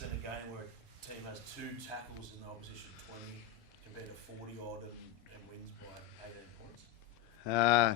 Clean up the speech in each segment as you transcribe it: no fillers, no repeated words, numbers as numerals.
seen a game where a team has 2 tackles in the opposition 20 compared to 40 odd and wins by 18 points?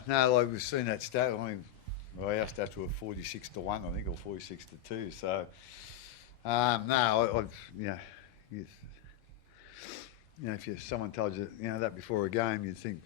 No, like we've seen that stat. I mean, well, our stats were 46-1, I think, or 46-2. So, no, if someone told you, that before a game, you'd think,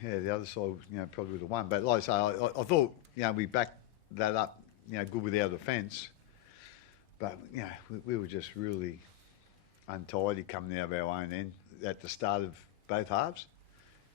the other side, probably would have won. But like I say, I thought, we backed that up, good with our defence. But, we were just really untidy coming out of our own end at the start of both halves.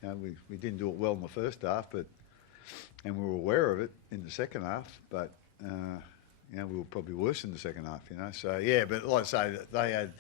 We didn't do it well in the first half, and we were aware of it in the second half. But we were probably worse in the second half. So but like I say, they had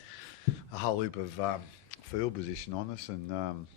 a whole heap of field position on us, and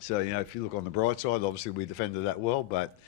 so if you look on the bright side, obviously we defended that well, but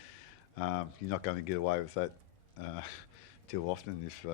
you're not going to get away with that too often if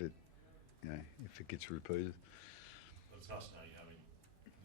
it gets repeated. But it's nice to know, in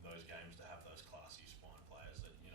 those games to have those classy spine players that you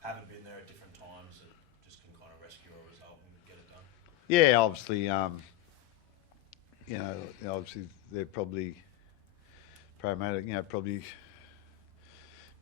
haven't been there at different times that just can kind of rescue a result and get it done. Yeah, obviously, obviously they're probably Parramatta, probably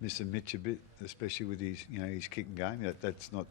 missing Mitch a bit, especially with his kicking game. That's not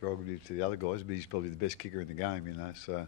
derogative to the other guys, but he's probably the best kicker in the game, So,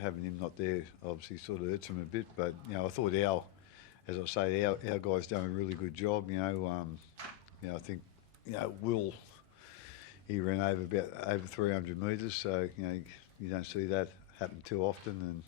having him not there obviously sort of hurts him a bit. But I thought as I say, our guys done a really good job. I think Will, he ran over 300 metres, so you don't see that happen too often.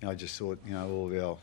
And I just thought all of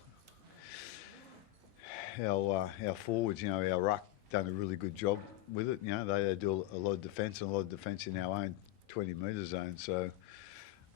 our forwards, our ruck, done a really good job with it. They do a lot of defence in our own 20 metre zone. So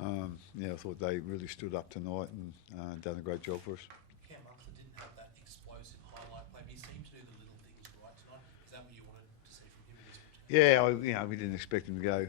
I thought they really stood up tonight and done a great job for us. Cam Munster didn't have that explosive highlight play, but he seemed to do the little things right tonight. Is that what you wanted to see from him in this particular? Yeah, we didn't expect him to go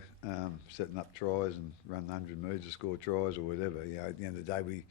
setting up tries and run 100 metres to score tries or whatever. At the end of the day,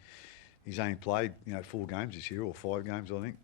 he's only played 4 games this year, or 5 games, I think.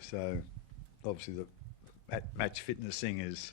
So obviously the match fitness thing is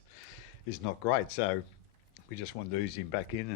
not great. So we just wanted to ease him back in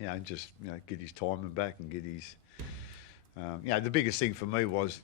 and just get his timing back and get his. The biggest thing for me was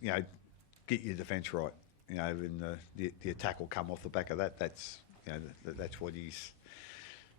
get your defence right. And the attack will come off the back of that. That's that's what he's.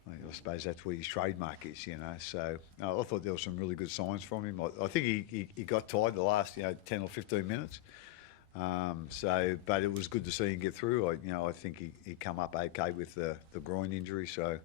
I suppose that's what his trademark is. So I thought there were some really good signs from him. I think he got tired the last 10 or 15 minutes. But it was good to see him get through. I think he come up okay with the groin injury. So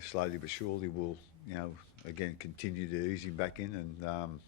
slowly but surely we'll again continue to ease him back in, and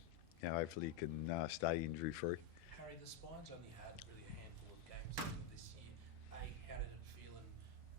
hopefully he can stay injury free. Harry, the Spines only had really a handful of games this year. A, how did it feel, and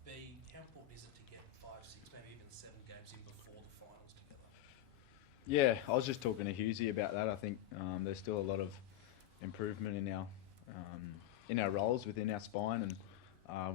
B, how important is it to get 5, 6, maybe even 7 games in before the finals together? Yeah, I was just talking to Hughesy about that. I think there's still a lot of improvement in our roles within our spine, and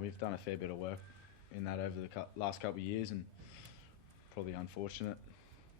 we've done a fair bit of work in that over the last couple of years, and probably unfortunate,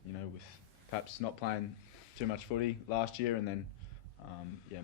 with perhaps not playing too much footy last year, and then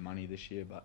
money this year. But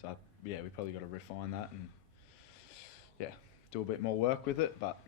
so we probably got to refine that and do a bit more work with it. But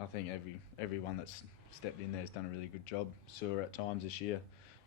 I think everyone that's stepped in there has done a really good job. Sewer at times this year,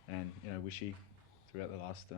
and Wishy throughout the last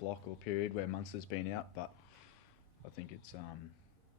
block or period where Munster's been out. But I think it's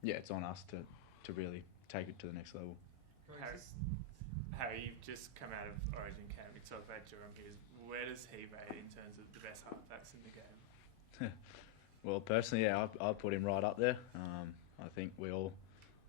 it's on us to really take it to the next level. Harry, you've just come out of Origin camp. We talked about Jerome Hughes. Where does he rate in terms of the best halfbacks in the game? Well, personally, I'd put him right up there. I think we all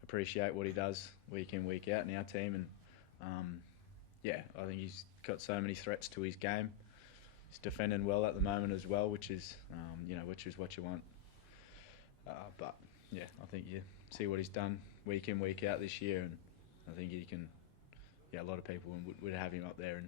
appreciate what he does week in, week out in our team, and I think he's got so many threats to his game. He's defending well at the moment as well, which is what you want. But I think you see what he's done week in, week out this year, and I think he can. A lot of people would have him up there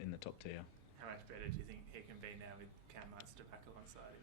in the top tier. How much better do you think he can be now with Cam Munster back alongside him?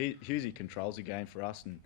Hughesy controls the game for us, and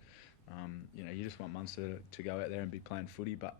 you just want Munster to go out there and be playing footy. But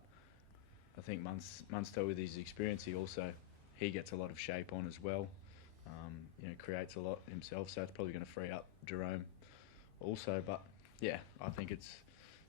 I think Munster with his experience, he gets a lot of shape on as well. Creates a lot himself, so it's probably going to free up Jerome also. But I think it's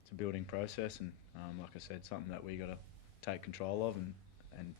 it's a building process, and like I said, something that we got to take control of and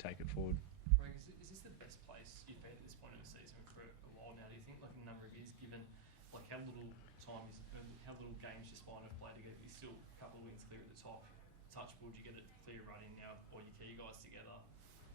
take it forward. Craig, is this the best place you've been at this point in the season for a while now? Do you think, like a number of years, given like how little time is, how little games your spine have played together? You're still a couple of wins clear at the top. Touch wood, you get a clear run in now, or your key guys together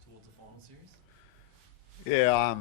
towards the final series. Yeah,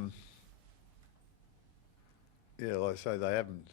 like I say, they haven't,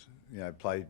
played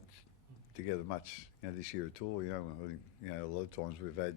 together much, this year at all. I think, a lot of times we've had,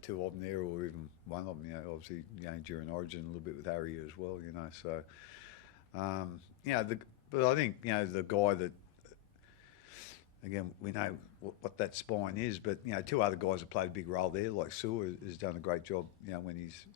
two of them there, or even one of them. Obviously, during Origin, a little bit with Harry as well. So, but I think, the guy that, again, we know what that spine is, but two other guys have played a big role there. Like Sue has done a great job, when he's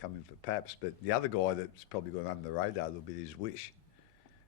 coming for Paps. But the other guy that's probably gone under the radar a little bit is Wish.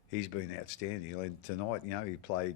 He's been outstanding. And tonight, he played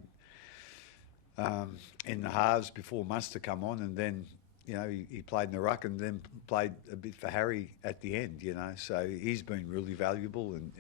in the halves before Munster come on, and then he played in the ruck and then played a bit for Harry at the end. So he's been really valuable, and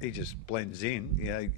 he just blends in.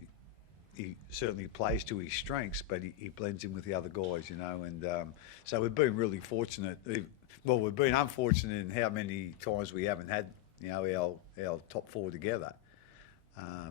He certainly plays to his strengths, but he blends in with the other guys, and so we've been really fortunate. Well, we've been unfortunate in how many times we haven't had, our top four together.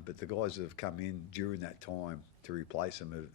But the guys that have come in during that time to replace them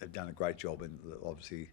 have done a great job, and obviously,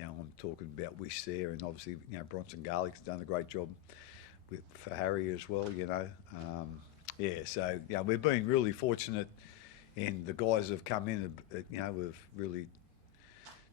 I'm talking about Wish there, and obviously, Bronson Garlick's done a great job for Harry as well, so we've been really fortunate. And the guys have come in, have really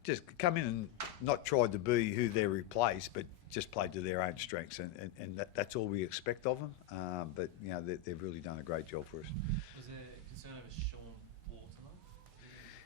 just come in and not tried to be who they replace, but just played to their own strengths, and that's all we expect of them. But they've really done a great job for us. Was there concern over Sean Waugh tonight?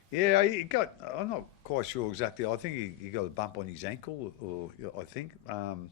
Yeah, he got. I'm not quite sure exactly. I think he got a bump on his ankle, or I think, and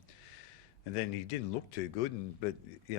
then he didn't look too good. But he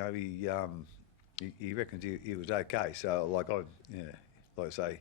reckons he was okay. So like I say,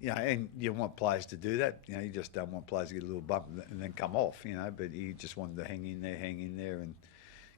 and you want players to do that. You just don't want players to get a little bump and then come off. But he just wanted to hang in there, and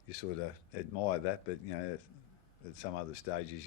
you sort of admire that. But at some other stages,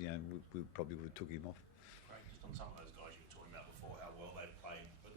we probably would have took him off. Right, just on some of those guys you were talking about before, how well they've played. But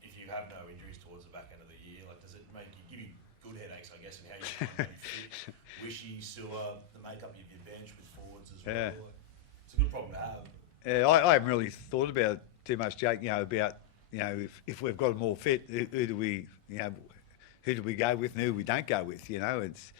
if you have no injuries towards the back end of the year, like, does it give you good headaches? I guess, and how you find fit, Wishy, Sewer, the makeup of your bench with forwards as well. Yeah. Like, it's a good problem to have. I haven't really thought about it too much, Jake. About if we've got them all fit, who do we go with, and who we don't go with? It's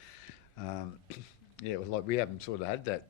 it was like we haven't sort of had that.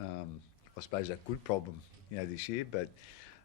I suppose that good problem, this year. But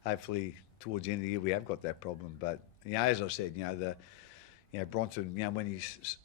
hopefully towards the end of the year we have got that problem. But as I said, Bronson, when he's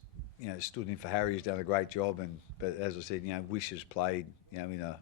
stood in for Harry, he's done a great job. But as I said, Wish has played, in a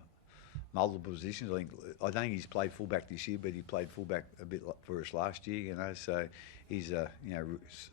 multiple positions. I don't think he's played fullback this year, but he played fullback a bit for us last year. So he's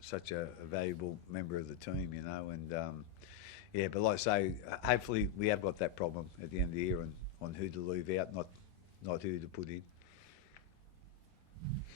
such a valuable member of the team. And but like I say, hopefully we have got that problem at the end of the year on who to leave out, not who to put in.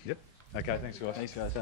Yep. Okay. Thanks, guys. Thanks, guys.